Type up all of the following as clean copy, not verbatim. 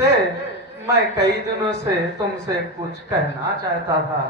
सीते, मैं कई दिनों से तुमसे कुछ कहना चाहता था,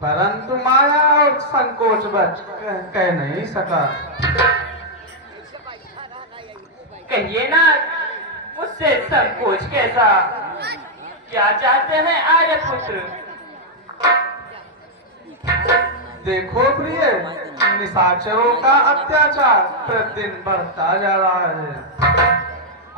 परंतु माया और संकोच बच कह नहीं सका। कहिए ना, मुझसे संकोच कैसा? क्या चाहते हैं आर्यपुत्र? देखो प्रिय, निशाचरों का अत्याचार प्रतिदिन बढ़ता जा रहा है।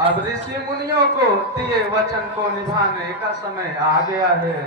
अब ऋषि मुनियों को दिए वचन को निभाने का समय आ गया है।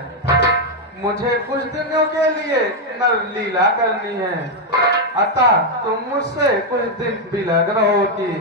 मुझे कुछ दिनों के लिए नर लीला करनी है, अतः तुम मुझसे कुछ दिन विलग रहोगी।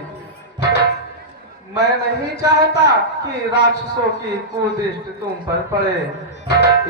मैं नहीं चाहता कि राक्षसों की कुदृष्टि तुम पर पड़े,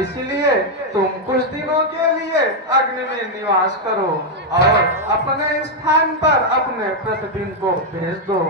इसलिए तुम कुछ दिनों के लिए अग्नि में निवास करो और अपने स्थान पर अपने प्रतिबिंब को भेज दो।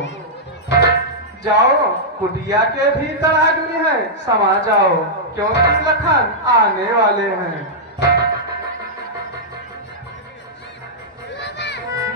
जाओ, कुटिया के भीतर अग्नि है, समा जाओ, क्योंकि लखन आने वाले हैं।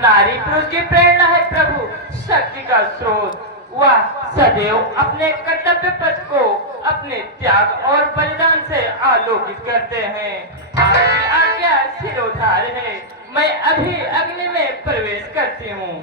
नारी पुरुष की प्रेरणा है प्रभु, शक्ति का स्रोत। वह सदैव अपने कर्तव्य पथ को अपने त्याग और बलिदान से आलोकित करते हैं। आपकी आज्ञा सिरोधार है, मैं अभी अग्नि में प्रवेश करती हूँ।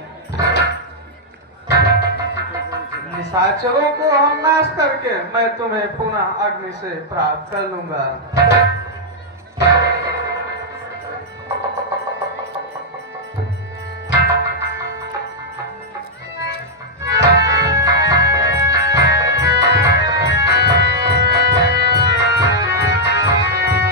निशाचरों को हम नाश करके मैं तुम्हें पुनः अग्नि से प्राप्त कर लूंगा।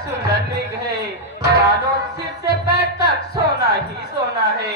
सुंदर मृग है, मानो सिर से पैर तक सोना ही सोना है।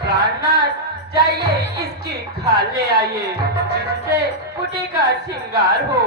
प्राणनाथ, जाइए इसकी खाल ले आइए, जिससे कुटी का श्रृंगार हो।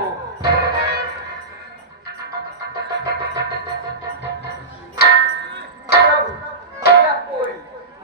कोई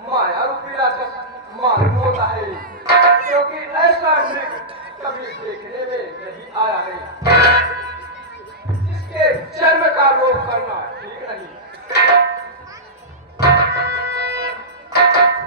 माया रूपी राक्षस मालूम होता है, क्योंकि ऐसा मृग कभी देखने में नहीं आया है। इसके जन्म का रोग करना ठीक नहीं।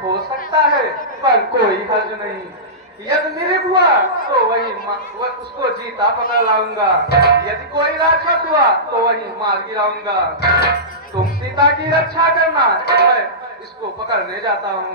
हो सकता है, पर कोई हर्ज नहीं। यदि मृग हुआ तो उसको जीता पकड़ लाऊंगा, यदि कोई राक्षस हुआ तो वही मार गिराऊंगा। तुम सीता की रक्षा करना, मैं इसको पकड़ने जाता हूँ।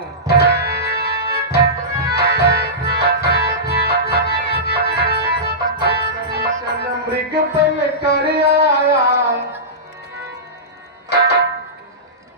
मृग बन कर आया,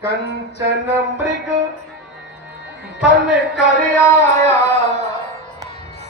कंचन मृग बन कर आया,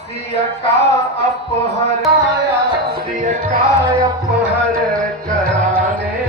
सिया का अपहर आया, सिया का अपहर कराने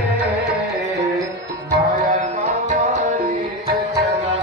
माया का मालिक चला,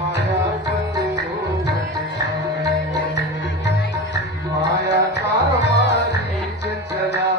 मायापति को माया का मालिक चला,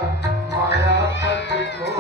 मायापति को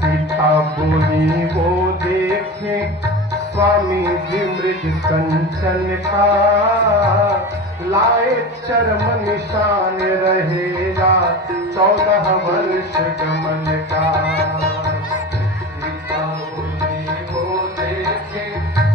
सीता बोली वो देखे स्वामी मृग कंचन का, लाए चरम निशान रहेगा 14 वर्ष गमन का। सीता बोली वो देखे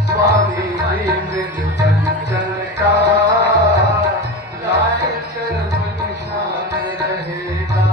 स्वामी मृग कंचन का, लाए चरम निशान रहेगा।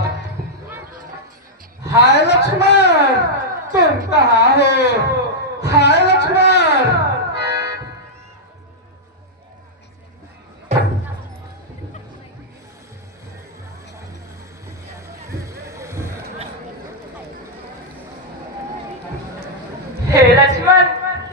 हाय लक्ष्मण, तुम कहाँ हो? हाय लक्ष्मण। हे लक्ष्मण,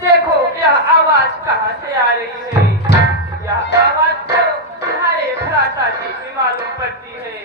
देखो यह आवाज कहाँ से आ रही है। यह आवाज तो तुम्हारे भ्राता जी की मालूम पड़ती है।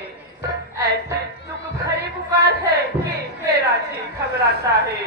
ऐसी दुख भरी पुकार है कि मेरा जी घबराता है,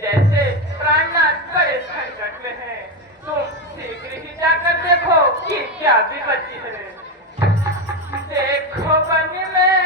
जैसे प्राणनाथ बड़े संकट में है। तुम शीघ्र ही जाकर देखो कि क्या विपत्ति है। देखो वन में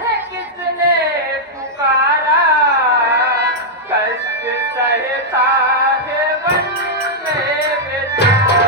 है किसने पुकारा, कष्ट सहता है वन में बेचारा।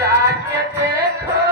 जाके देखो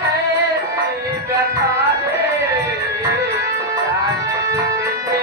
कैसी व्यथा है, जाने कितने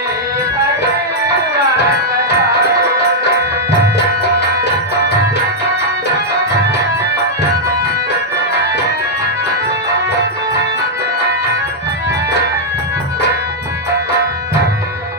भगवान है।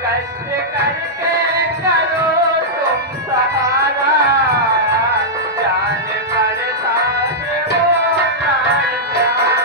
कष्ट करके करो तुम सहारा, जान पड़ता है वो प्राण प्यारा।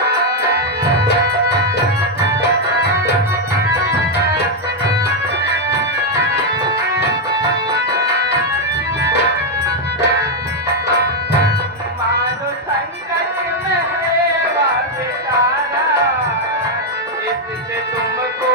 मानो संकट में है वह बेचारा, इससे तुमको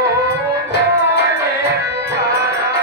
उन्होंने पुकारा।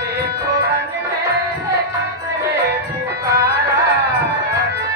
देखो वन में है किसने पुकारा,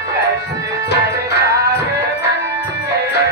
कष्ट सहता है वन में बेचारा।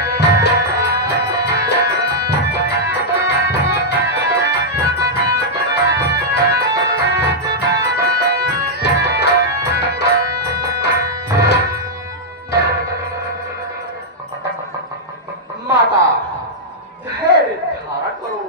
माता धैर्य धारण करो,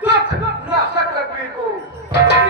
दुख नाशक रघुवीर को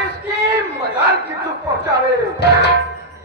इसकी मजाल की दुख पहुंचावे।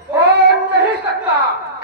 हो नहीं सकता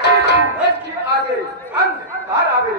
इस सूरज के आगे अंधकार आवे।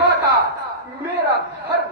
माता मेरा धर्म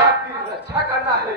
आपकी रक्षा करना है।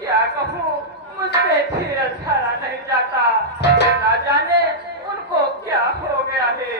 क्या कहूँ, मुझसे धीरज धरा नहीं जाता। ना जाने उनको क्या हो गया है,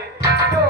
जो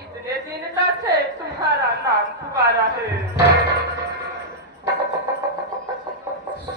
इतने दीनता से तुम्हारा नाम पुकारा है।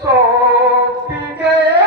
सौंपी गए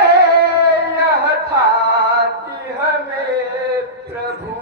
यह थाती हमें प्रभु,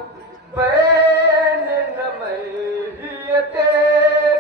बैन नमहियते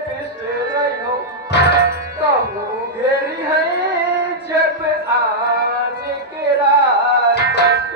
बिसरयो। कहूँ घेरी है जब आने के रात,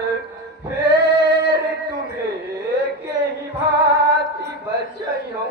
फिर तुम्हें के ही भांति बचयो।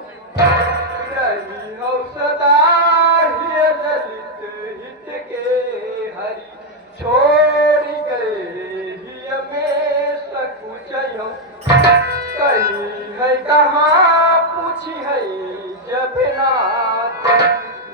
रही हो सदा ही ललित हित के हरि, छोड़ गए ही हमें सकुचयो। कहीं है कहाँ पूछी है जब नाथ,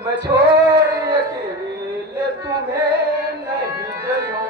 मैं छोड़ अकेले तुम्हें नहीं जयो।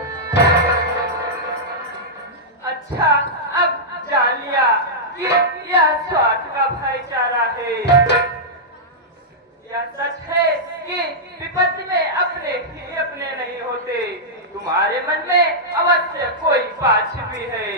अच्छा, अब जान लिया कि यह स्वार्थ का भाईचारा है। यह सच है कि विपत्ति में अपने ही अपने नहीं होते। तुम्हारे मन में अवश्य कोई बात छिपी है।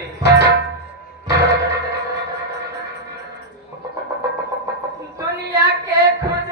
दुनिया के खुद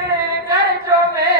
गर्जों में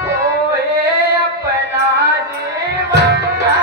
खोए अपना जीवन ना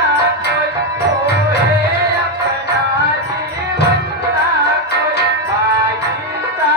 कोई, खोए अपना जीवन ना कोई। भाई सा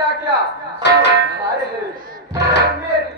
क्या क्या सारे हैं। मेरी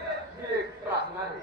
एक प्रार्थना है।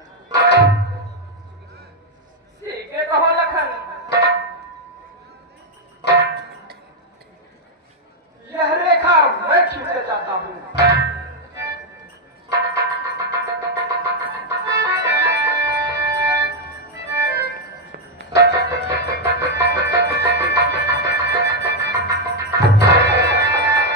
ठीक है कहो लखन। यह रेखा मैं खींचना चाहता हूँ।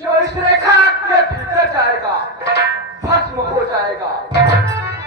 जो इस रेखा के भीतर जाएगा भस्म हो जाएगा।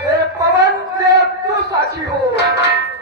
ए पवन देव तू साक्षी हो,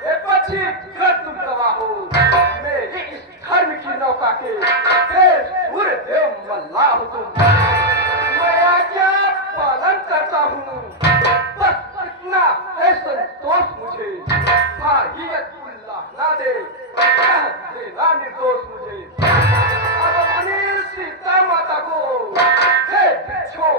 ए पक्षी कर तुम गवाह हो। मेरी इस धर्म की नौका के सूर्य देव मल्लाह हो तुम। मैं आज्ञा पालन करता हूँ, बस इतना है संतोष मुझे। भागीयतुल्लाह ना दे देना निर्दोष मुझे। अब अपनी सीता माता को हे बिच्छो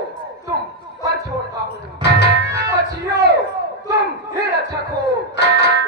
तुम पर छोड़ता हूँ। बच्चियों तुम ही रक्षक हो,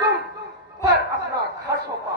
तुम पर अपना घर सौंपा।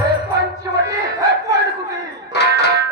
हे पंचवटी है पर्णकुटी,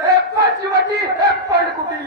हे पंचवटी है पर्णकुटी।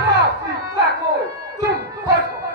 माँ सीता को तुम पर सौंपा।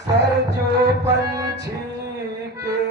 सरजो पंछी के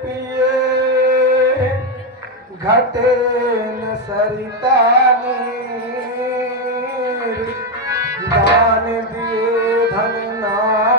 पिए घटे न सरिता नीर। दान दिए धन ना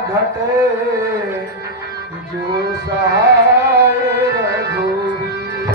घटे जो सहाय रघुवीर।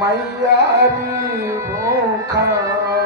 मैयारी भूखा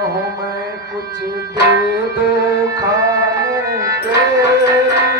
हूँ मैं कुछ दे दो खाने के लिए।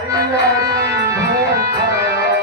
मैयारी भूखा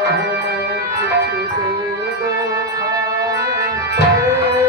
हूँ मैं कुछ दे दो खाने के लिए।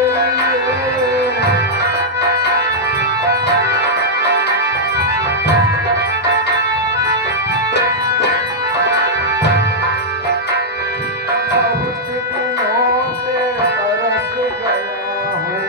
बहुत दिनों से तरस गया हूँ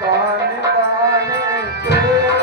दाने दाने के लिए।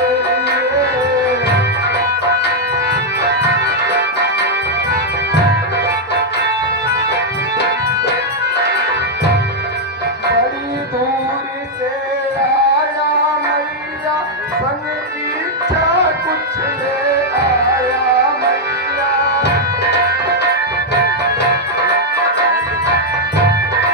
बड़ी दूर से आया मैया संग इच्छा कुछ ले आया मैया।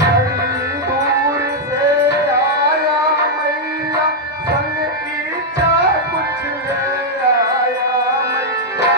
बड़ी दूर से आया मैया संग इच्छा कुछ ले आया मैया।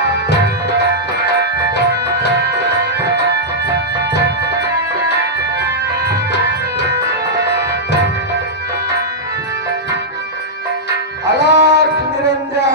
अलख निरंजन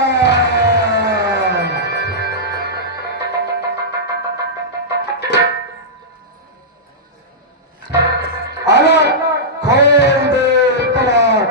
अलख खोल दे पलक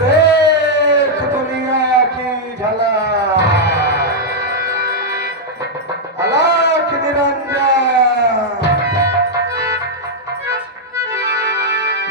देख दुनिया की झलक। अलख निरंजन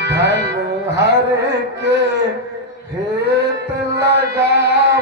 धन हर के हेत लगा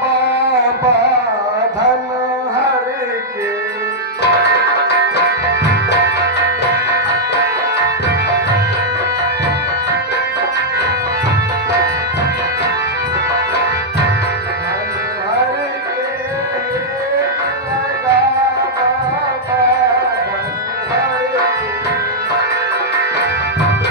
बाबा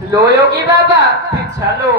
लो योगी बाबा भिक्षा लो,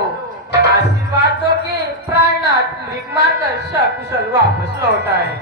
आशीर्वाद दो कि प्राणनाथ लिख मारकर सकुशल वापस लौट आए।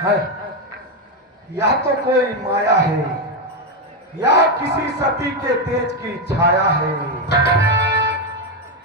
है यह तो कोई माया है या किसी सती के तेज की छाया है।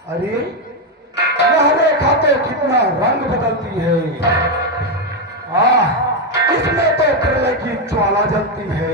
अरे यह रेखा तो कितना रंग बदलती है। इसमें तो प्रलय की ज्वाला जलती है।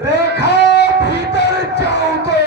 रेखा भीतर जाऊं तो,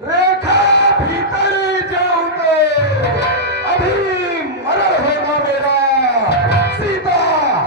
रेखा भीतर जाऊं तो अभी मरण होगा मेरा। सीता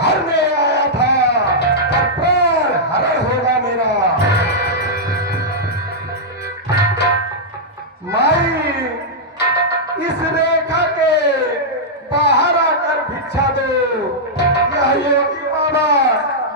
हरने आया था और प्राण हरण होगा मेरा। माई इस रेखा के बाहर आकर भिक्षा दो। यह योगी बाबा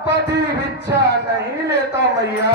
पति भिक्षा नहीं लेता मैया।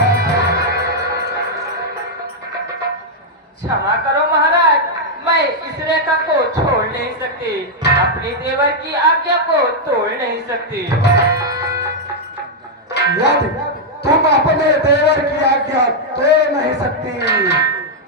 क्षमा करो महाराज, मैं इस रेखा को छोड़ नहीं सकती, अपनी देवर की आज्ञा को तोड़ नहीं सकती। यदि तुम अपने देवर की आज्ञा तोड़ नहीं सकती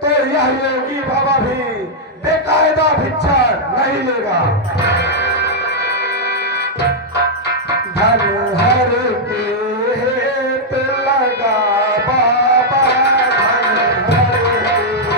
तो यह योगी बाबा भी बेकायदा भिक्षा नहीं लेगा। धन हर के हेत लगा बाबा, धन हर के।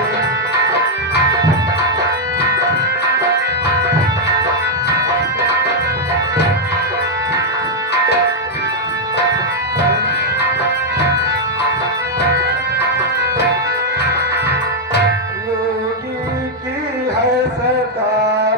योगी की है सदा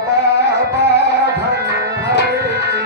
बाबा, धन हर के।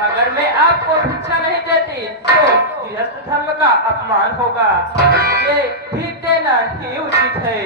अगर मैं आपको भिक्षा नहीं देती तो गृहस्थ धर्म का अपमान होगा। ये भी देना ही उचित है।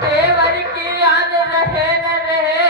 देवर की आन रहे न रहे,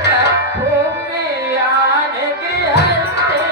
रखो में आन गृहस्थ की,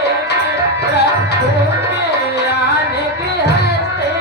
रखो में आन गृहस्थ की।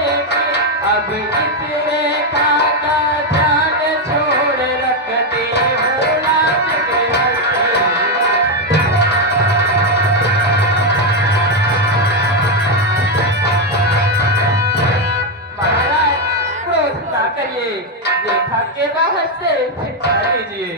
अब इस रेखा का ध्यान छोड़ रखते हो लाज गृहस्थ। महाराज क्रोध ना करिए, रेखा के बाहर से भिक्षा लीजिए।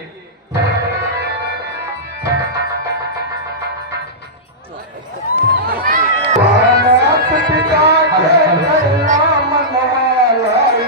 मात पिता के कला मनवालाई,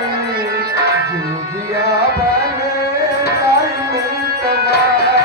जिंदगिया बने जाई मितवारा।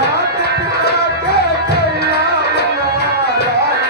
मात पिता के कला मनवालाई,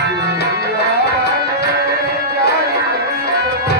जिंदगिया बने जाई मितवारा।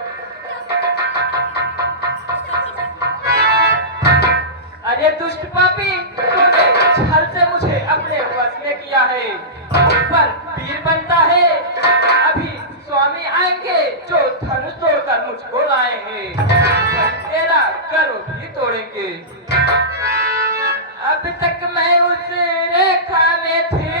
मैं उस रेखा में थी,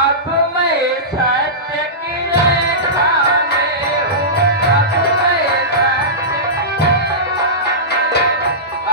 अब मैं सत्य की रेखा में हूँ। अब मैं सत्य की रेखा में,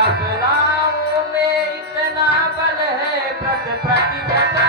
अब राहों में इतना बल है प्रतिपदा।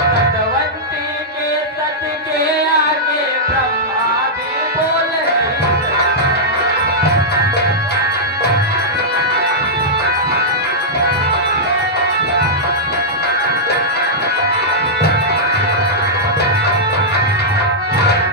भगवंती के सत के आगे ब्रह्मा भी बोल नहीं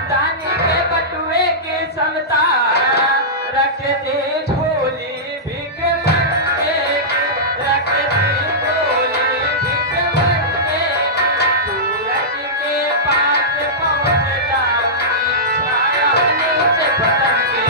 दानी के बटुए की समता रखते झोली भिख मंगे, रखते झोली भिख मंगे। सूरज के पास पहुंच जाऊंगी, छाया नीचे पतंगे।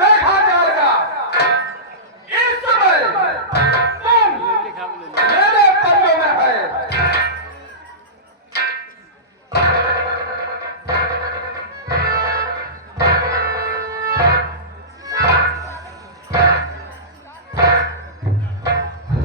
देखा जाएगा इस समय तुम मेरे पल्लों में है।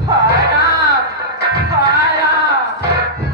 हाया हाया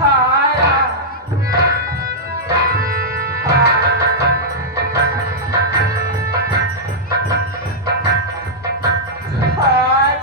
हाया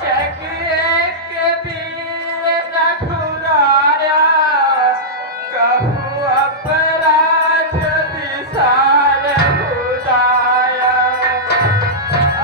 जग एक वीर रघुराया, कहूँ अपराध विशाल उदाया।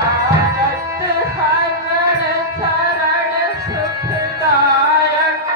आनंद हरण शरण सुखदायक,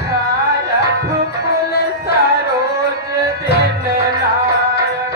छाया कुल सरोज दिन नायक।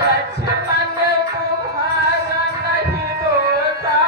लक्ष्मण तुम्हारा नहीं दोता,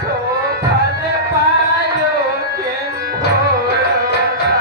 सो फल पायो किम भरोसा।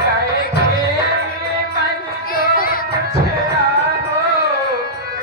कहे घेरी मन जो कुछ राहो,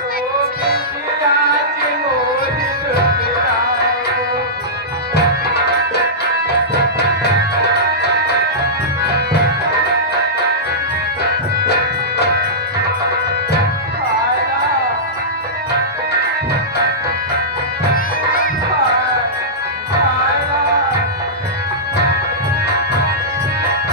तो विद्याज मोहि दुखदाओ।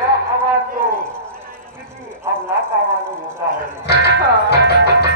यह आवाज तो किसी अबला का मालूम होता है।